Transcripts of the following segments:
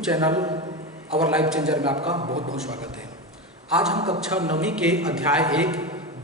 YouTube channel Our Life Changer में आपका बहुत बहुत स्वागत है। आज हम कक्षा 9वीं के अध्याय 1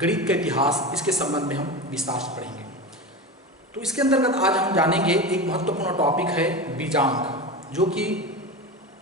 गणित का इतिहास इसके संबंध में हम विस्तार से पढ़ेंगे। तो इसके अंतर्गत आज हम जानेंगे एक महत्वपूर्ण टॉपिक है बीजांक, जो कि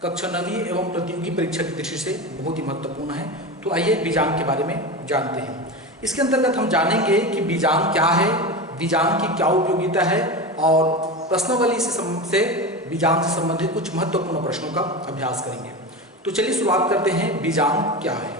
कक्षा 9वीं एवं प्रतियोगी परीक्षा की दृष्टि से बहुत ही महत्वपूर्ण है। तो आइए बीजांक के बारे में जानते हैं। इसके अंतर्गत हम जानेंगे कि बीजांक क्या है, बीजांक की क्या उपयोगिता है और प्रश्नावली से बीजांक से संबंधित कुछ महत्वपूर्ण प्रश्नों का अभ्यास करेंगे। तो चलिए शुरुआत करते हैं। बीजांक क्या है?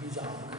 बीजांक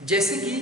जैसे कि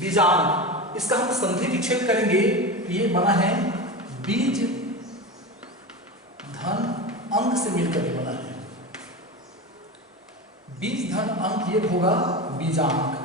बीजांक, इसका हम संधि विच्छेद करेंगे। ये बना है बीज धन अंक से मिलकर के बना है। बीज धन अंक ये होगा बीजांक।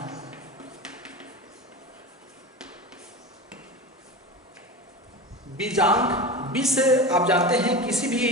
बीजांक बीज से आप जानते हैं किसी भी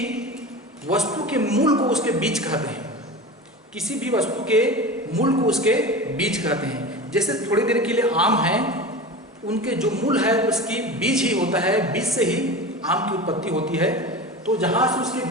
वस्तु के मूल को उसके बीज कहते हैं। किसी भी वस्तु के मूल को उसके बीज कहते हैं। जैसे थोड़ी देर के लिए आम है, उनके जो मूल है उसकी बीज ही होता है, बीज से ही आम की उत्पत्ति होती है। तो जहां से उसकी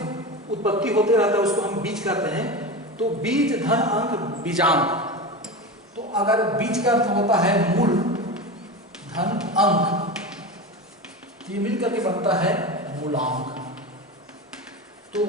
उत्पत्ति होते रहता है उसको हम बीज कहते हैं। तो बीज धन अंक बीजांक। तो अगर बीज का अर्थ होता है मूल, धन अंक, ये मिलकर के बनता है मूलांक। तो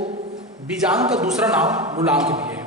बीजांक का दूसरा नाम मूलांक भी है।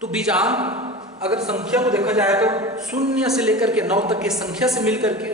तो बीजांक अगर संख्या को देखा जाए तो 0 से लेकर के 9 तक की संख्या से मिलकर के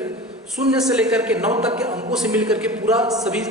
0 से लेकर के 9 तक के अंकों से मिलकर के पूरा सभी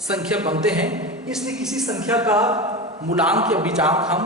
संख्या बनते हैं। इसलिए किसी संख्या का मूलांक या बीजांक हम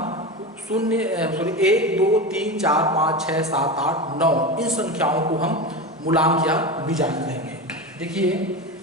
1 2 3 4 5 6 7 8 9 इन संख्याओं को हम मूलांक या बीजांक कहेंगे। देखिए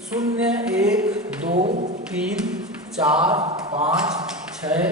0 1 2 3 4 5 6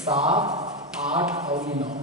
7 8 और 9,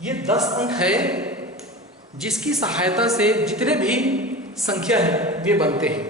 ये 10 अंक है जिसकी सहायता से जितने भी संख्या है वे बनते हैं।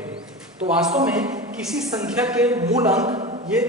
तो वास्तव में किसी संख्या के मूल अंक ये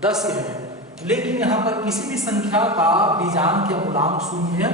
10 है, लेकिन यहाँ पर किसी भी संख्या का बीजांक या मूलांक 0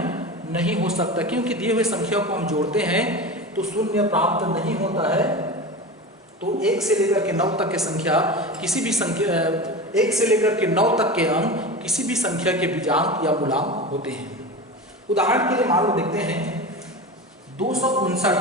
नहीं हो सकता, क्योंकि दिए हुए संख्या को हम जोड़ते हैं तो 0 प्राप्त नहीं होता है। तो 1 से लेकर के 9 तक की संख्या, किसी भी संख्या 1 से लेकर के 9 तक के अंक किसी भी संख्या के बीजांक या मूलांक होते हैं। उदाहरण के लिए मान लो देखते हैं 259।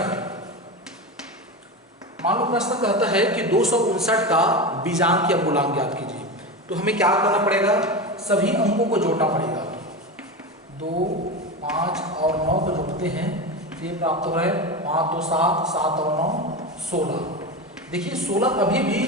मान लो प्रश्न कहता है कि 259 का बीजांक या मूलांक ज्ञात कीजिए। तो हमें क्या करना पड़ेगा? सभी अंकों को जोड़ना पड़ेगा। 2 5 और 9 को जोड़ते हैं, ये प्राप्त हो रहा है 5 2 7 7 और 9 16। देखिए 16 अभी भी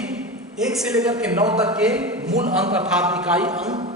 1 से लेकर के 9 तक के मूल अंक अर्थात इकाई अंक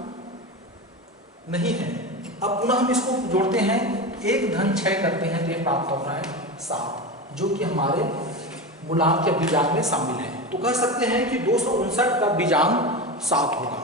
नहीं है। अब पुनः हम इसको जोड़ते हैं, 1 धन 6 करते हैं तो ये प्राप्त हो रहा है 7, जो कि हमारे मूलांक या बीजांक में शामिल है। तो कह सकते हैं कि 259 का बीजांक 7 होगा।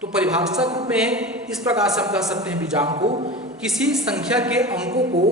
तो परिभाषा रूप में इस प्रकार से हम कह सकते हैं बीजांक को किसी संख्या के अंकों को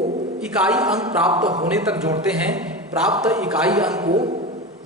इकाई अंक प्राप्त होने तक जोड़ते हैं। प्राप्त इकाई अंक को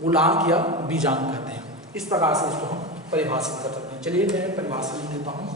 मूलांक या बीजांक कहते हैं। इस प्रकार से इसको हम परिभाषित कर सकते हैं। चलिए मैं परिभाषा लिख देता हूं।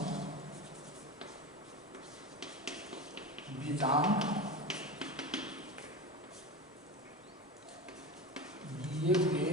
बीजांक दिए हुए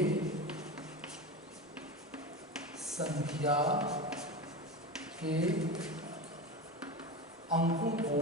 संख्या के अंकों को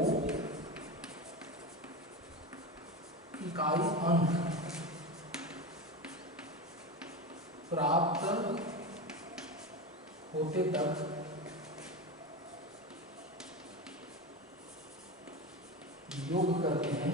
इकाई अंक प्राप्त होते तक योग करते हैं।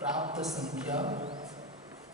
प्राप्त संख्या,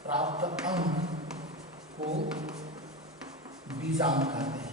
प्राप्त अंक को बीजांक कहते हैं।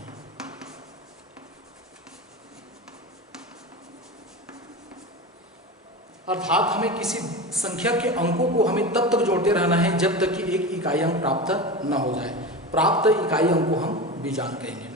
अर्थात हमें किसी संख्या के अंकों को हमें तब तक जोड़ते रहना है जब तक कि एक इकाई अंक प्राप्त न हो जाए। प्राप्त इकाई अंक को हम बीजांक कहेंगे।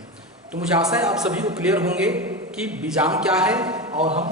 तो मुझे आशा है आप सभी को क्लियर होंगे कि बीजांक क्या है और हम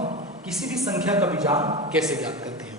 किसी भी संख्या का बीजांक कैसे ज्ञात करते हैं।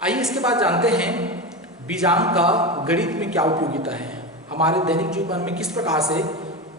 आइए इसके बाद जानते हैं बीजांक का गणित में क्या उपयोगिता है, हमारे दैनिक जीवन में किस प्रकार से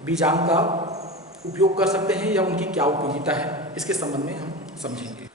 बीजांक का उपयोग कर सकते हैं या उनकी क्या उपयोगिता है, इसके संबंध में हम समझेंगे।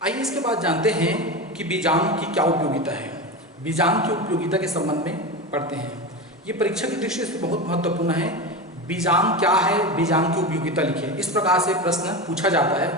आइए इसके बाद जानते हैं कि बीजांग की क्या उपयोगिता है। बीजांग की उपयोगिता के संबंध में पढ़ते हैं। ये परीक्षा की दृष्टि से बहुत महत्वपूर्ण है। बीजांग क्या है, बीजांग की उपयोगिता लिखिए, इस प्रकार से प्रश्न पूछा जाता है।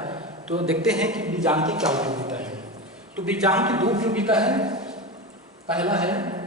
तो देखते हैं कि बीजांग की क्या उपयोगिता है। तो बीजांग की 2 उपयोगिता है। पहला है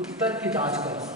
उत्तर की जांच करना,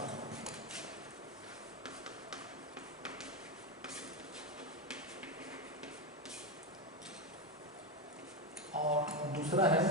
और दूसरा है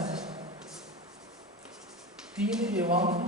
3 एवं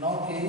9 के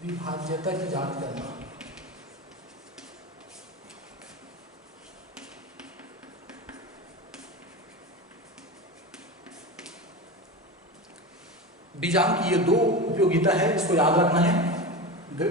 विभाज्यता की जांच करना। बीजांग की ये 2 उपयोगिता है, इसको याद रखना है।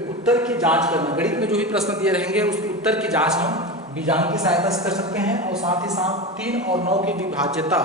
उत्तर की जांच करना, गणित में जो भी प्रश्न दिए रहेंगे उसके उत्तर की जांच हम बीजांग की सहायता से कर सकते हैं। और साथ ही साथ 3 और 9 की विभाज्यता,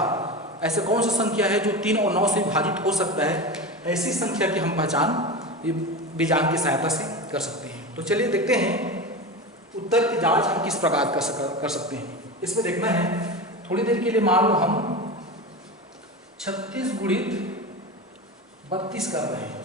ऐसे कौन सी संख्या है जो 3 और 9 से विभाजित हो सकता है, ऐसी संख्या की हम पहचान बीजांग की सहायता से कर सकते हैं। तो चलिए देखते हैं उत्तर की जांच हम किस प्रकार कर सकते हैं। इसमें देखना है, थोड़ी देर के लिए मान लो हम 36 गुणित 32 कर रहे हैं,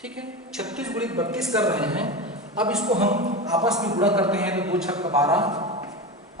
ठीक है, 36 गुणित 32 कर रहे हैं। अब इसको हम आपस में गुणा करते हैं तो 2 छक 12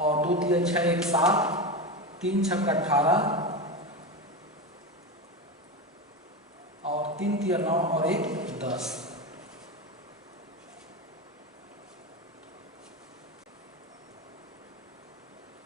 और 2 3 6 1 7, 3 छक 18 और 3 3 9 और 1 10।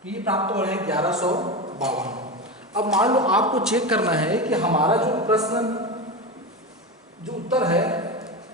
ये प्राप्त हो रहे हैं 1152। अब मान लो आपको चेक करना है कि हमारा जो प्रश्न जो उत्तर है,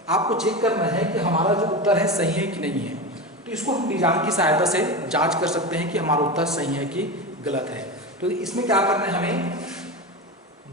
आपको चेक करना है कि हमारा जो उत्तर है सही है कि नहीं है। तो इसको हम बीजांग की सहायता से जांच कर सकते हैं कि हमारा उत्तर सही है कि गलत है। तो इसमें क्या करना है, हमें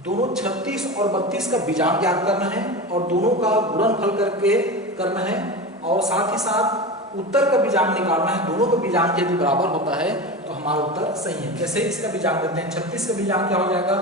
दोनों 36 और 32 का बीजांग ज्ञात करना है और दोनों का गुणनफल करके करना है, और साथ ही साथ उत्तर का बीजांग निकालना है। दोनों का बीजांग यदि बराबर होता है तो हमारा उत्तर सही है। जैसे इसका बीजांग देते हैं, 36 का बीजांग क्या हो जाएगा,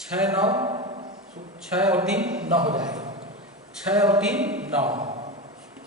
6 9, 6 और 3 9 हो जाएगा, 6 और 3 9,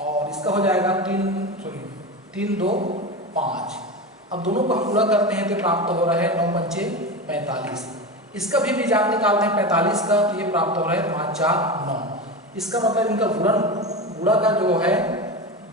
और इसका हो जाएगा 3 2 5। अब दोनों को हम गुणा करते हैं तो प्राप्त हो रहा है 9 पंचे 45। इसका भी बीजांग निकालते हैं 45 का, तो ये प्राप्त हो रहा है 5 4 9। इसका मतलब इनका गुणा का जो है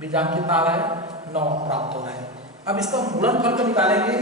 बीजांग कितना आ रहा है, 9 प्राप्त हो रहा है। अब इसका हम गुणनफल का निकालेंगे,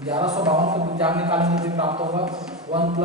1152 का बीजांग निकालेंगे तो प्राप्त होगा 1 +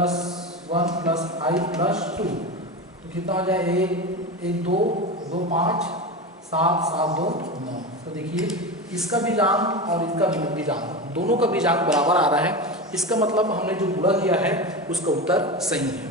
1 + 5 + 2, तो कितना हो जाए 1 1 2 2 5 7 7 2 9। तो देखिए इसका बीजांग और इसका बीजांग, दोनों का बीजांग बराबर आ रहा है। इसका मतलब हमने जो गुणा किया है उसका उत्तर सही है।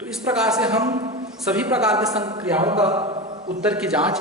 तो इस प्रकार से हम सभी प्रकार के संक्रियाओं का उत्तर की जांच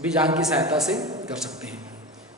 बीजांग की सहायता से कर सकते हैं।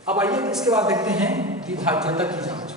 अब आइए इसके बाद देखते हैं विभाज्यता की जांच।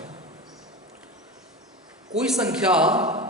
कोई संख्या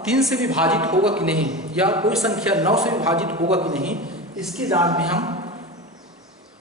3 से विभाजित होगा कि नहीं, या कोई संख्या 9 से विभाजित होगा कि नहीं, इसकी जांच भी हम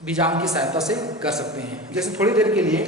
बीजांग की सहायता से कर सकते हैं। जैसे थोड़ी देर के लिए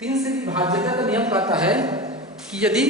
3 से विभाज्यता का नियम कहता है कि यदि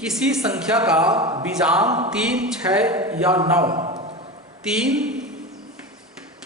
किसी संख्या का बीजांग 3 6 या 9, 3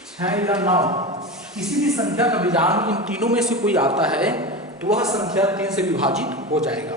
6 या 9, किसी भी संख्या का बीजांग इन तीनों में से कोई आता है तो वह संख्या 3 से विभाजित हो जाएगा।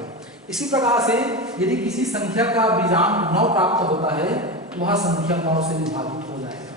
इसी प्रकार से यदि किसी संख्या का बीजांग 9 प्राप्त होता है तो वह संख्या 9 से विभाजित हो जाएगा,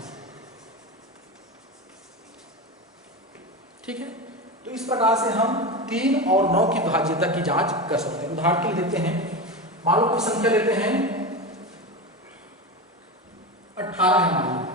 ठीक है। तो इस प्रकार से हम 3 और 9 की विभाज्यता की जांच कर सकते हैं। उदाहरण के लिए देते हैं, मान लो कोई संख्या लेते हैं 18 है, मान लो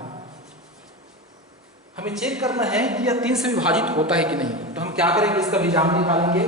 हमें चेक करना है कि यह 3 से विभाजित होता है कि नहीं। तो हम क्या करेंगे, इसका बीजांग निकालेंगे।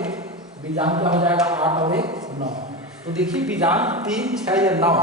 बीजांग क्या हो जाएगा 8 और 1 9। तो देखिए बीजांग 3 6 या 9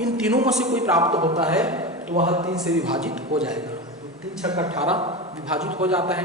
इन तीनों में से कोई प्राप्त होता है तो वह 3 से विभाजित हो जाएगा। 3 6 18 विभाजित हो जाता है।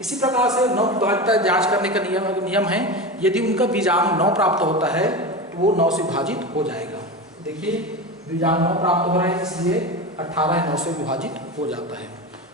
इसी प्रकार से 9 की विभाज्यता जांच करने का नियम है, यदि उनका बीजांग 9 प्राप्त होता है तो वो 9 से विभाजित हो जाएगा। देखिए बीजांग 9 प्राप्त हो रहा है, इसलिए 18 9 से विभाजित हो जाता है।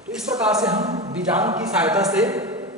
तो इस प्रकार से हम बीजांग की सहायता से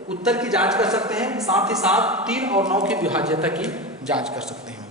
उत्तर की जांच कर सकते हैं, साथ ही साथ 3 और 9 की विभाज्यता की जांच कर सकते हैं।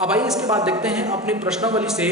अब आइए इसके बाद देखते हैं अपनी प्रश्नावली से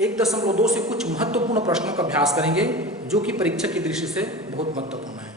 1.2 से कुछ महत्वपूर्ण प्रश्नों का अभ्यास करेंगे जो कि परीक्षा की दृष्टि से बहुत महत्वपूर्ण है।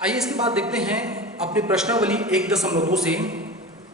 आइए इसके बाद देखते हैं अपनी प्रश्नावली 1.2 से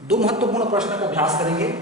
2 महत्वपूर्ण प्रश्न का अभ्यास करेंगे।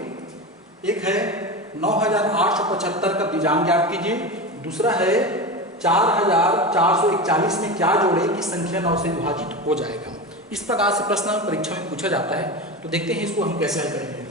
एक है 9875 का बीजांग ज्ञात कीजिए, दूसरा है 4441 में क्या जोड़े कि संख्या 9 से विभाजित हो जाएगा। इस प्रकार से प्रश्न परीक्षा में पूछा जाता है, तो देखते हैं इसको हम कैसे हल करेंगे।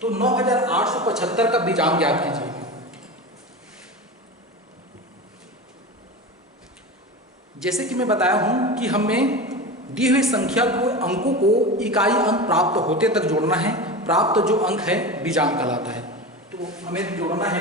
तो 9875 का बीजांग ज्ञात कीजिए। जैसे कि मैं बताया हूं कि हमें दी हुई संख्या को अंकों को इकाई अंक प्राप्त होते तक जोड़ना है। प्राप्त जो अंक है बीजांग कहलाता है। तो हमें जोड़ना है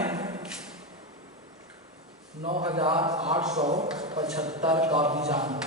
9875 का बीजांग।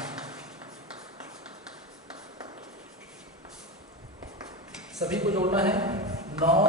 सभी को जोड़ना है 9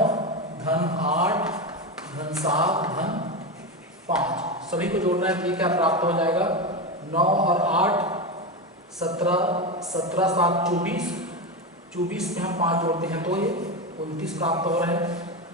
धन 8 धन 7 धन 5, सभी को जोड़ना है। ये क्या प्राप्त हो जाएगा 9 और 8 17, 17 7 24, 24 में हम 5 जोड़ते हैं तो ये 29 प्राप्त हो रहा है।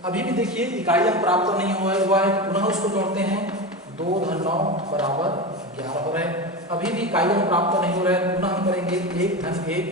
अभी भी देखिए इकाई अंक प्राप्त नहीं हुआ है, पुनः उसको जोड़ते हैं 2 धन 9 बराबर 11 हो रहा है। अभी भी इकाई अंक प्राप्त नहीं हो रहा है, पुनः हम करेंगे 1 धन 1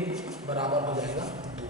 बराबर हो जाएगा 2।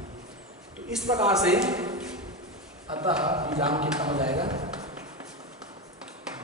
तो इस प्रकार से अतः बीजांग कितना हो जाएगा,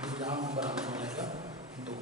बीजांग बराबर हो जाएगा 2।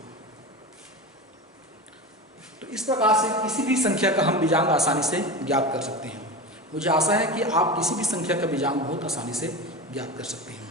तो इस प्रकार से किसी भी संख्या का हम बीजांग आसानी से ज्ञात कर सकते हैं। मुझे आशा है कि आप किसी भी संख्या का बीजांग बहुत आसानी से ज्ञात कर सकते हैं।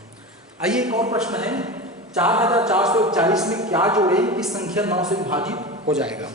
आइए एक और प्रश्न है 4441 में क्या जोड़े कि संख्या 9 से विभाजित हो जाएगा।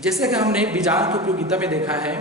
जैसे कि हमने बीजांग की उपयोगिता में देखा है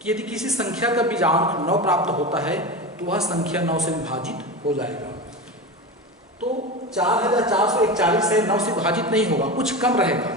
कि यदि किसी संख्या का बीजांग 9 प्राप्त होता है तो वह संख्या 9 से विभाजित हो जाएगा। तो 4441 है 9 से विभाजित नहीं होगा, कुछ कम रहेगा।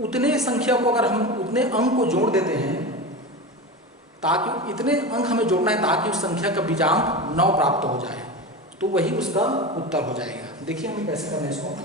उतने संख्या को अगर हम उतने अंक को जोड़ देते हैं, ताकि इतने अंक हमें जोड़ना है ताकि उस संख्या का बीजांग 9 प्राप्त हो जाए, तो वही उसका उत्तर हो जाएगा। देखिए हमें कैसे करना है इसको।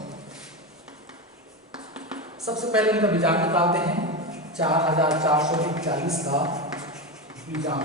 सबसे पहले इनका बीजांग निकालते हैं। 4441 का बीजांग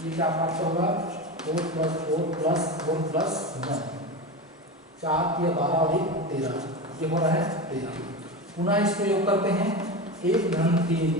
ये क्या प्राप्त होगा 4 + 4 + 4 + 1, 4 × 12 और 1 13, ये हो रहा है 13। पुनः इसको योग करते हैं 1 धन 3,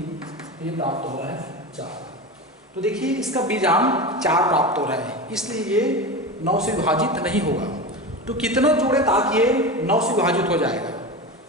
ये प्राप्त हो रहा है 4। तो देखिए इसका बीजांग 4 प्राप्त हो रहा है, इसलिए ये 9 से विभाजित नहीं होगा। तो कितना जोड़े ताकि ये 9 से विभाजित हो जाएगा।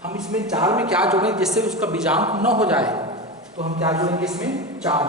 हम इसमें 4 में क्या जोड़ें जिससे उसका बीजांग 9 हो जाए। तो हम क्या जोड़ेंगे इसमें 4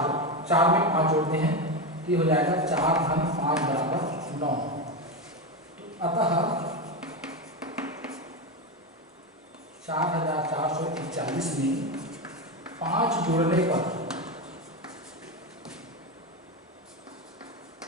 में 5 जोड़ते हैं, तो ये हो जाएगा 4 धन 5 बराबर 9। तो अतः 4441 में 5 जोड़ने पर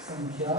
संख्या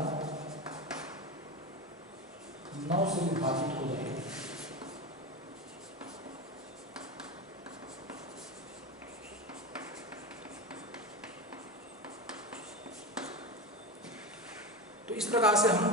9 से विभाजित हो जाएगी। तो इस प्रकार से हम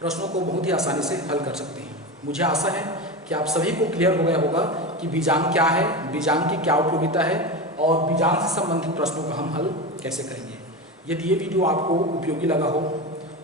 प्रश्नों को बहुत ही आसानी से हल कर सकते हैं। मुझे आशा है कि आप सभी को क्लियर हो गया होगा कि बीजांग क्या है, बीजांग की क्या उपयोगिता है और बीजांग से संबंधित प्रश्नों का हम हल कैसे करेंगे। यदि ये वीडियो आपको उपयोगी लगा हो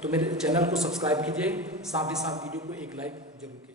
तो मेरे चैनल को सब्सक्राइब कीजिए, साथ ही साथ वीडियो को एक लाइक जरूर कीजिए।